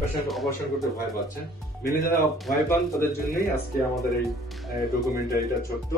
Patient operation করতে ভয় পাচ্ছেন। মেনলি যারা ভয় পান তাদের জন্যই আজকে আমাদের এই ডকুমেন্টারিটা ছোট্ট।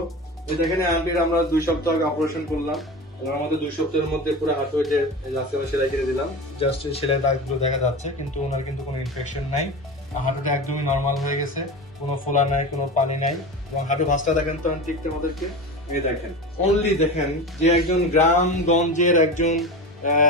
এই দেখেন আন্টির আমরা 2 সপ্তাহ আগে অপারেশন করলাম। আমাদের 2 সপ্তাহের মধ্যে পুরো হাঁটু যে সেলাই করে দিলাম, জাস্ট সেলাই দাগগুলো দেখা যাচ্ছে, কিন্তু ওনার কিন্তু কোনো ইনফেকশন নাই। হাঁটুটা একদমই নর্মাল হয়ে গেছে, কোনো ফোলা নাই, কোনো পানি নাই। এবং হাঁটু ভাঁজটা দেখেন তো আন্টি আমাদেরকে, এই দেখেন অনলি দেখেন যে একজন গ্রামগঞ্জের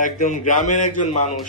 একদম গ্রামের একজন মানুষ,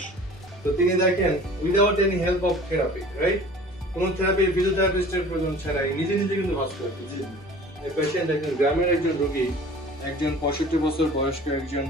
তো তিনি দেখেন without any help of therapy, right? কোন থেরাপি ফিজিওথেরাপিস্টের প্রয়োজন ছাড়াই নিজে নিজে কিন্তু ভাঁজ করে দিচ্ছে। এই পেশেন্ট একজন গ্রামের একজন রোগী, একজন 65 বছর বয়স্ক একজন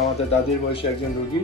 আমাদের দাদির বয়সী একজন রোগী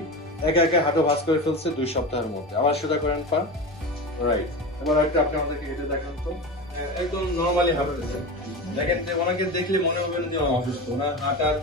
একা একা হাঁটু ভাঁজ করে ফেলছে 2 সপ্তাহের মধ্যে। আবার সেটা করেন পা, রাইট? এবার একটা আপনি আমাদেরকে এটা দেখান তো, একদম নরমালি হাঁটতেছে। দেখেন যে ওনাকে দেখলে মনে হবে যে অসুস্থ, ওনার হাঁটার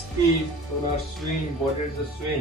স্পিড, ওনার সুইং, বডির যে সুইং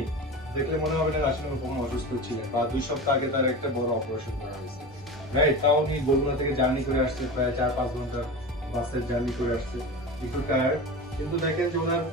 দেখলে মনে হবে না আসলে কোনো অসুস্থ ছিলেন। বা 2 সপ্তাহ আগে তার একটা বড় অপারেশন করা হয়েছে, রাইট? তাও উনি বগুড়া থেকে জার্নি করে আসছে, প্রায় 4-5 ঘন্টার বাসের জার্নি করে আসছে, একটু টায়ার্ড। কিন্তু দেখেন যে ওনার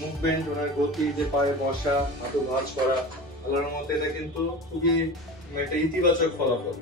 মুভমেন্ট, ওনার গতি, যে পায়ে বসা, হাঁটু ভাঁজ করা, আল্লাহর মধ্যে এটা কিন্তু খুবই একটা ইতিবাচক ফলাফল।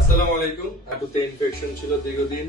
আসসালামু আলাইকুম। হাঁটুতে ইনফেকশন ছিল দীর্ঘদিন,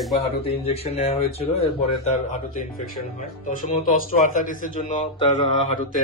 একবার হাঁটুতে ইনজেকশন নেওয়া হয়েছিল, এরপরে তার হাঁটুতে ইনফেকশন হয়। তো সম্ভবত অস্টিওআর্থ্রাইটিসের জন্য তার হাঁটুতে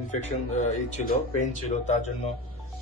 ইনফেকশন ছিল, পেইন ছিল, তার জন্য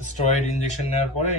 স্টেরয়েড ইনজেকশন নেওয়ার পরে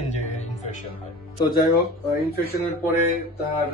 ইনফেকশন হয়। তো যাই হোক, ইনফেকশনের পরে তার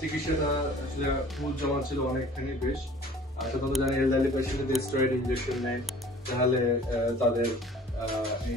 চিকিৎসাটা আসলে ফুল জমা ছিল অনেকখানি বেশ। সাধারণত জানি এলডারলি পেশেন্ট যদি স্টেরয়েড ইনজেকশন নেয় তাহলে তাদের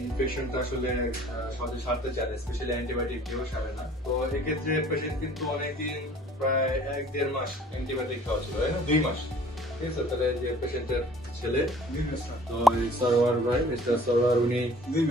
ইনফেকশনটা আসলে সহজে সারতে চায়, স্পেশালি অ্যান্টিবায়োটিক দিয়েও সারে না। তো এক্ষেত্রে পেশেন্ট কিন্তু অনেকদিন, প্রায় 1-1.5 মাস অ্যান্টিবায়োটিক খাওয়া ছিল, 2 মাস। ঠিক আছে, তাহলে যে পেশেন্টের ছেলে তো সরওয়ার ভাই, মিস্টার সরওয়ার, উনি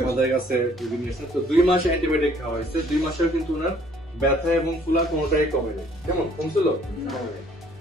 আমাদের কাছে রোগী নিয়েছেন। তো 2 মাস অ্যান্টিবায়োটিক খাওয়া হয়েছে। 2 মাসেও কিন্তু ওনার ব্যথা এবং ফুলা কোনোটাই কমেনি। কেমন কমছিল?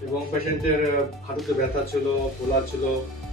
এবং পেশেন্টের হাঁটুতে ব্যথা ছিল, ফোলা ছিল,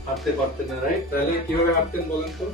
হাঁটতে পারতেন না, রাইট? তাহলে কিভাবে হাঁটতেন বলেন তো?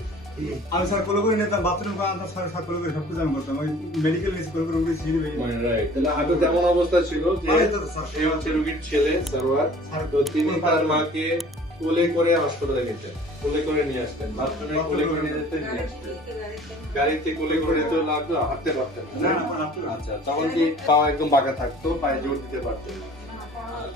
আমি স্যার কোলে করে নিতাম, বাথরুম করে আনতাম, স্যার কোলে করে সবকিছু আমি করতাম, ওই মেডিকেল নিয়ে কোলে করে উঠে ছিঁড়ে মানে রাইট। তাহলে হাঁটু তেমন অবস্থা ছিল যে এই হচ্ছে রোগীর ছেলে সরওয়ার, তো তিনি তার মাকে কোলে করে হাসপাতালে নিতেন, কোলে করে নিয়ে আসতেন, বাথরুমে কোলে করে নিয়ে যেতেন, গাড়িতে কোলে করে যেতে লাগতো, হাঁটতে পারতেন না। আচ্ছা, তখন কি পা একদম বাঁকা থাকতো, পায়ে জোর দিতে পারতেন,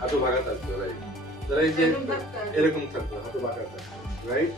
হাঁটু বাঁকা থাকতো, রাইট? তাহলে এই যে এরকম থাকতো, হাঁটু বাঁকা থাকতো, রাইট?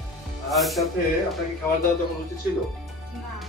আর সাথে আপনাকে খাওয়া দাওয়া তখন উচিত ছিল?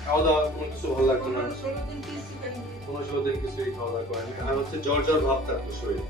খাওয়া দাওয়া কোনো কিছু ভালো লাগতো না, 15-16 দিন কিছুই খাওয়া দাওয়া করেনি। আর হচ্ছে জ্বর জ্বর ভাব থাকতো শরীরে,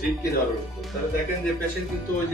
জিতকে জ্বর হতো। তাহলে দেখেন যে পেশেন্ট কিন্তু ওই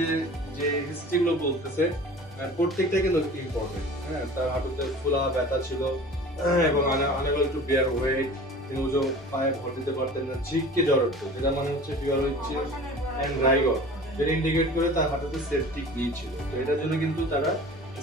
যে হিস্ট্রি গুলো বলতেছে প্রত্যেকটা কিন্তু ইম্পর্টেন্ট। হ্যাঁ, তার হাঁটুতে ফোলা, ব্যথা ছিল এবং আনেবল টু বিয়ার ওয়েট, তিনি ওজন পায়ে ভর দিতে পারতেন না, ঝিককে জ্বর হতো, যেটা মানে হচ্ছে ফিভার হচ্ছে এন্ড রাইগর, যেটা ইন্ডিকেট করে তার হাঁটুতে সেপটিক ছিল। তো এটার জন্য কিন্তু তারা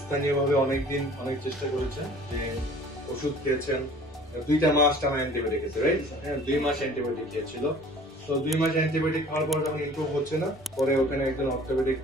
স্থানীয়ভাবে অনেকদিন অনেক চেষ্টা করেছে, যে ওষুধ খেয়েছেন, 2 মাস টানা অ্যান্টিবায়োটিক খেয়েছে, রাইট? হ্যাঁ, 2 মাস অ্যান্টিবায়োটিক খেয়েছিল। তো 2 মাস অ্যান্টিবায়োটিক খাওয়ার পর যখন ইমপ্রুভ হচ্ছে না, পরে ওখানে একজন অর্থোপেডিক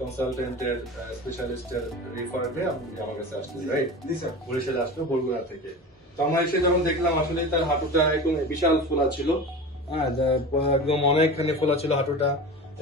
কনসালটেন্টের স্পেশালিস্টের রেফারে আমার কাছে আসছে, রাইট? বরিশালে আসলো, বরগুনা থেকে। তো আমরা এসে যখন দেখলাম আসলে তার হাঁটুটা একদম বিশাল ফোলা ছিল, হ্যাঁ, একদম অনেকখানি ফোলা ছিল হাঁটুটা,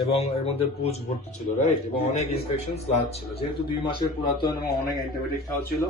এবং এর মধ্যে পুজ ভর্তি ছিল, রাইট? এবং অনেক ইনফেকশন স্লাজ ছিল। যেহেতু 2 মাসের পুরাতন এবং অনেক অ্যান্টিবায়োটিক খাওয়া ছিল,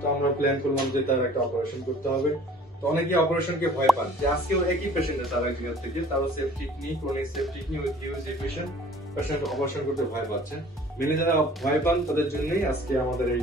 তো আমরা প্ল্যান করলাম যে তার একটা অপারেশন করতে হবে। তো অনেকে অপারেশনকে ভয় পান, যে আজকেও একই পেশেন্টের তার এক জায়গা থেকে, তারও সেপটিক নি, ক্রনিক সেপটিক নি with huge infection, patient operation করতে ভয় পাচ্ছেন। মেনলি যারা ভয় পান তাদের জন্যই আজকে আমাদের এই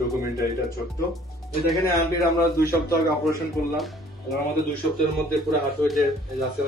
ডকুমেন্টারিটা ছোট্ট। এই দেখেন আন্টির আমরা 2 সপ্তাহ আগে অপারেশন করলাম। আমাদের 2 সপ্তাহের মধ্যে পুরো হাঁটু যে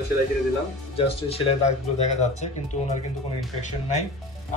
সেলাই করে দিলাম, জাস্ট সেলাই দাগগুলো দেখা যাচ্ছে, কিন্তু ওনার কিন্তু কোনো ইনফেকশন নাই।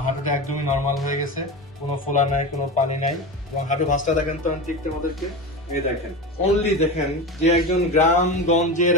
হাঁটুটা একদমই নর্মাল হয়ে গেছে, কোনো ফোলা নাই, কোনো পানি নাই। এবং হাঁটু ভাঁজটা দেখেন তো আন্টি আমাদেরকে, এই দেখেন অনলি দেখেন যে একজন গ্রামগঞ্জের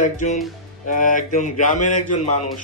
একদম গ্রামের একজন মানুষ,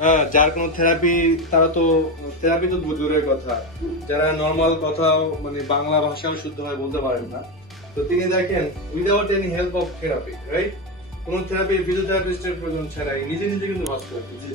হ্যাঁ, যার কোনো থেরাপি, তারা তো থেরাপি তো দূরের কথা, যারা নর্মাল কথাও মানে বাংলা ভাষাও শুদ্ধভাবে বলতে পারেন না, তো তিনি দেখেন without any help of therapy, right? কোন থেরাপি ফিজিওথেরাপিস্টের প্রয়োজন ছাড়াই নিজে নিজে কিন্তু ভাঁজ করে দিচ্ছে।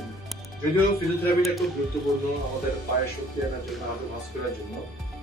যদিও ফিজিওথেরাপিটা খুব গুরুত্বপূর্ণ আমাদের পায়ের শক্তি আনার জন্য, হাঁটু ভাঁজ করার জন্য,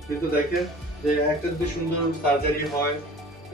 কিন্তু দেখেন যে একটা যদি সুন্দর সার্জারি হয়,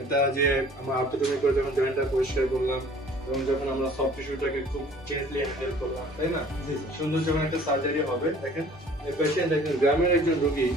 এটা যে আমরা আর্থোটমি করে যখন জয়েন্টটা পরিষ্কার করলাম, এবং যখন আমরা সফট টিস্যুটাকে খুব জেন্টলি হ্যান্ডেল করলাম, তাই না? জি স্যার। সুন্দর যখন একটা সার্জারি হবে, দেখেন এই পেশেন্ট একজন গ্রামের একজন রোগী,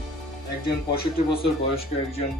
একজন 65 বছর বয়স্ক একজন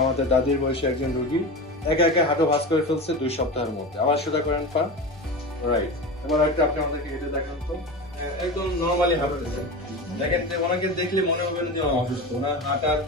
আমাদের দাদির বয়সী একজন রোগী একা একা হাঁটু ভাঁজ করে ফেলছে 2 সপ্তাহের মধ্যে। আবার সেটা করেন পা, রাইট। এবার একটা আপনি আমাদেরকে এটা দেখান তো, একদম নরমালি হাঁটতেছে। দেখেন যে ওনাকে দেখলে মনে হবে না যে অসুস্থ, ওনার হাঁটার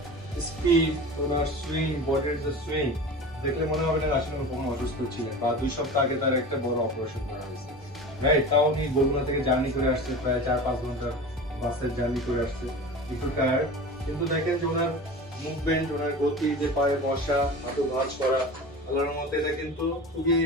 স্পিড, ওনার সুইং, বডির যে সুইং দেখলে মনে হবে না আসলে কোনো অসুস্থ ছিলেন, বা 2 সপ্তাহ আগে তার একটা বড় অপারেশন করা হয়েছে, রাইট। তাও উনি বগুড়া থেকে জার্নি করে আসছে, প্রায় 4-5 ঘন্টা বাসের জার্নি করে আসছে, একটু টায়ার্ড, কিন্তু দেখেন যে ওনার মুভমেন্ট, ওনার গতি, যে পায়ে বসা, হাঁটু ভাঁজ করা, আল্লাহর মতে এটা কিন্তু খুবই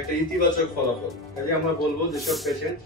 একটা ইতিবাচক ফলাফল। কাজে আমরা বলবো যেসব পেশেন্ট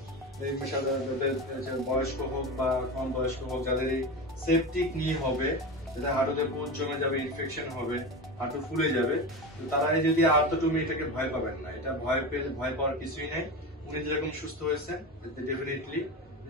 বয়স্ক হোক বা কম বয়স্ক হোক, যাদের এই সেপটিক নি হবে, যেটা হাঁটুতে পুজ জমে যাবে, ইনফেকশন হবে, হাঁটু ফুলে যাবে, তো তারা যদি আর্থোটমি এটাকে ভয় পাবেন না। এটা ভয় পাওয়ার কিছুই নাই। উনি যেরকম সুস্থ হয়েছেন, ডেফিনেটলি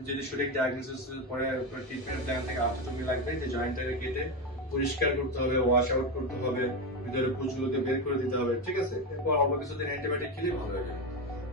যদি সঠিক ডায়াগনোসিস পরে ট্রিটমেন্ট প্ল্যান থেকে আর্থোটমি লাগবে, যে জয়েন্টটাকে কেটে পরিষ্কার করতে হবে, ওয়াশ আউট করতে হবে, ভিতরে পুজগুলোকে বের করে দিতে হবে, ঠিক আছে? এরপর অল্প কিছুদিন অ্যান্টিবায়োটিক খেলে ভালো হয়ে যাবে।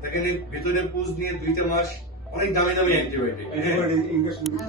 দেখেন এই ভিতরে পুজ নিয়ে 2টা মাস অনেক দামি দামি অ্যান্টিবায়োটিক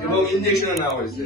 এবং ইনজেকশন নেওয়া হয়েছে,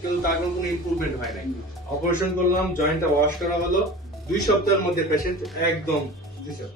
কিন্তু তার কোনো ইমপ্রুভমেন্ট হয় নাই। অপারেশন করলাম, জয়েন্টটা ওয়াশ করা হলো, 2 সপ্তাহের মধ্যে পেশেন্ট একদম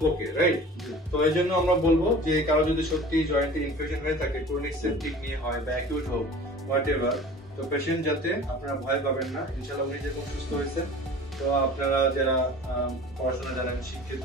ওকে, রাইট। তো এই জন্য আমরা বলবো যে কারো যদি সত্যি জয়েন্টে ইনফেকশন হয়ে থাকে, ক্রনিক সেপটিক নিয়ে হয় বা অ্যাকিউট হোক, হোয়াটএভার, তো পেশেন্ট যাতে আপনারা ভয় পাবেন না। ইনশাআল্লাহ উনি যেরকম সুস্থ হয়েছেন, তো আপনারা যারা পড়াশোনা জানেন, শিক্ষিত,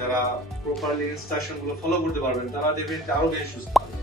যারা প্রপারলি ইনস্ট্রাকশন গুলো ফলো করতে পারবেন, তারা দেখবেন আরো বেশি সুস্থ হবে।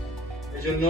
এই জন্য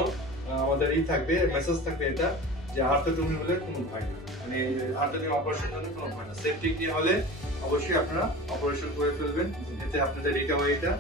আমাদের থাকবে, মেসেজ থাকবে এটা, যে আর্থোটমি হলে কোনো ভয় নেই, মানে আর্থোটমি অপারেশন হলে কোনো ভয় না। সেপটিক নিয়ে হলে অবশ্যই আপনারা অপারেশন করে ফেলবেন, এতে আপনাদের রিকভারিটা,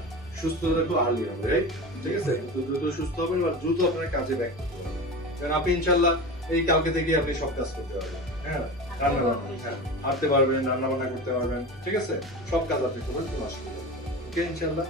সুস্থতা একটু আর্লি হবে, রাইট? ঠিক আছে, দ্রুত সুস্থ হবেন বা দ্রুত আপনার কাজে ব্যাক করতে পারবেন। কারণ আপনি ইনশাল্লাহ এই কালকে থেকে আপনি সব কাজ করতে পারবেন, হ্যাঁ, রান্না বান্না, হাঁটতে পারবেন, রান্না বান্না করতে পারবেন, ঠিক আছে, সব কাজ আপনি করবেন, কোনো অসুবিধা নেই। ওকে, ইনশাল্লাহ।